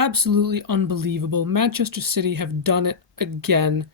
absolutely unbelievable. Manchester City have done it again.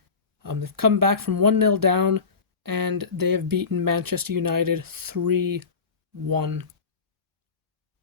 They've come back from 1-0 down and they have beaten Manchester United 3-1.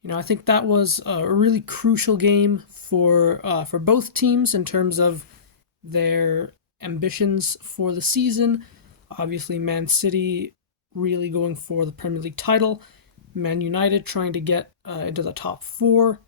I think that was a really crucial game for both teams in terms of their ambitions for the season. Obviously, Man City really going for the Premier League title, Man United trying to get into the top four.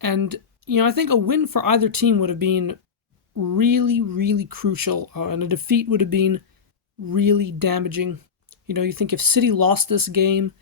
And, I think a win for either team would have been really, really crucial, and a defeat would have been really damaging. You think if City lost this game,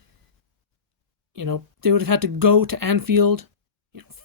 they would have had to go to Anfield,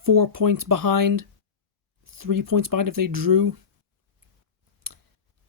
4 points behind, 3 points behind if they drew.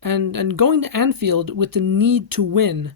And going to Anfield with the need to win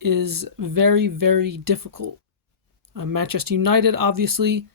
is very, very difficult. Manchester United, obviously,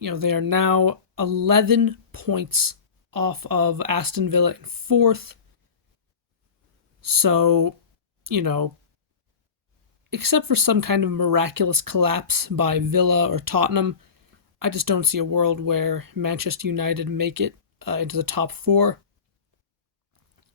they are now 11 points off of Aston Villa in fourth. So, except for some kind of miraculous collapse by Villa or Tottenham, I just don't see a world where Manchester United make it into the top four.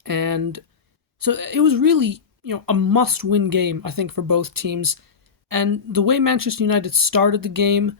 And so it was really, a must-win game, I think, for both teams. And the way Manchester United started the game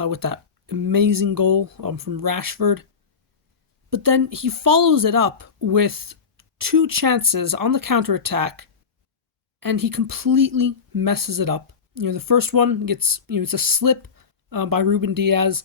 with that amazing goal from Rashford, but then he follows it up with two chances on the counter-attack, and he completely messes it up. The first one gets, it's a slip by Ruben Diaz.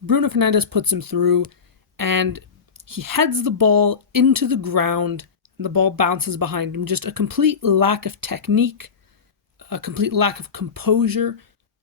Bruno Fernandes puts him through, and he heads the ball into the ground, and the ball bounces behind him. Just a complete lack of technique, a complete lack of composure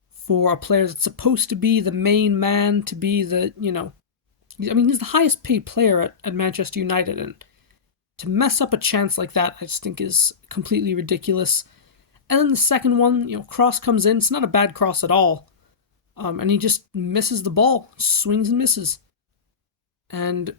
for a player that's supposed to be the main man, to be the, he's the highest paid player at Manchester United, and to mess up a chance like that, I just think is completely ridiculous. And then the second one, cross comes in. It's not a bad cross at all. And he just misses the ball, swings and misses. And,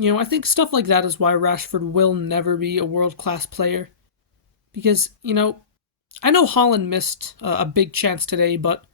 I think stuff like that is why Rashford will never be a world-class player. Because, I know Haaland missed a big chance today, but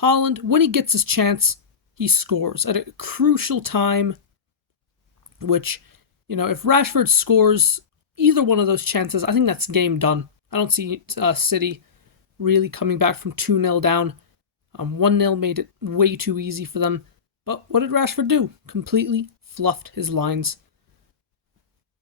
Haaland, when he gets his chance, he scores at a crucial time, which, if Rashford scores either one of those chances, I think that's game done. I don't see City really coming back from 2-0 down. 1-0 made it way too easy for them. But what did Rashford do? Completely fluffed his lines.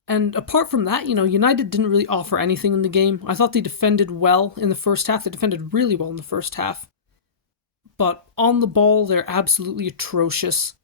And apart from that, United didn't really offer anything in the game. I thought they defended well in the first half. They defended really well in the first half. But on the ball, they're absolutely atrocious.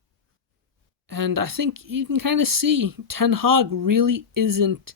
And I think you can kind of see Ten Hag really isn't,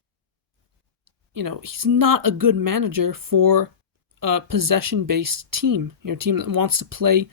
he's not a good manager for a possession-based team. A team that wants to play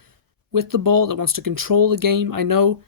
with the ball, that wants to control the game. I know,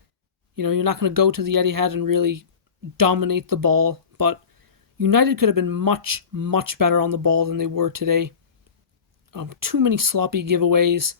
you're not going to go to the Etihad and really dominate the ball, but United could have been much, much better on the ball than they were today. Too many sloppy giveaways.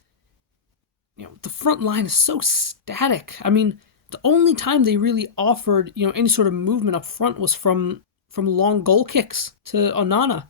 The front line is so static. I mean, the only time they really offered, any sort of movement up front was from long goal kicks to Onana.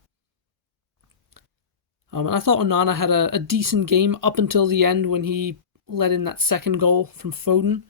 And I thought Onana had a decent game up until the end when he let in that second goal from Foden,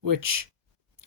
which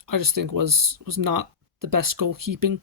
I just think was not the best goalkeeping.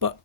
But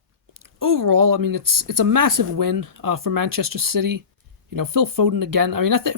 overall, I mean, it's a massive win for Manchester City. Phil Foden again. I mean, I think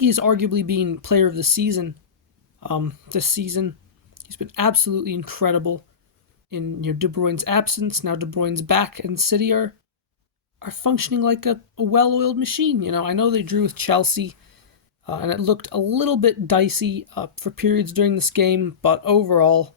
he's arguably been player of the season this season. He's been absolutely incredible in De Bruyne's absence. Now De Bruyne's back, and City are functioning like a well-oiled machine. I know they drew with Chelsea, and it looked a little bit dicey for periods during this game, but overall,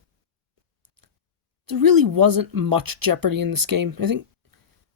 there really wasn't much jeopardy in this game. I think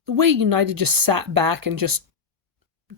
the way United just sat back and just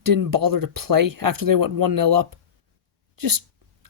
didn't bother to play after they went 1-0 up,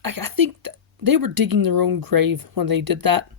I think they were digging their own grave when they did that.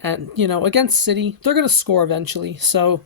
And, against City, they're going to score eventually, so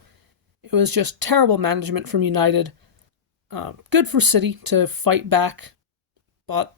it was just terrible management from United. Good for City to fight back, but,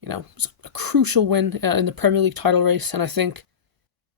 it was a crucial win in the Premier League title race, and I think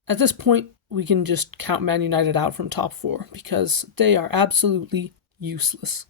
at this point, we can just count Man United out from top four because they are absolutely useless.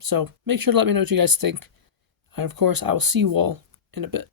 So make sure to let me know what you guys think. And of course, I will see you all in a bit.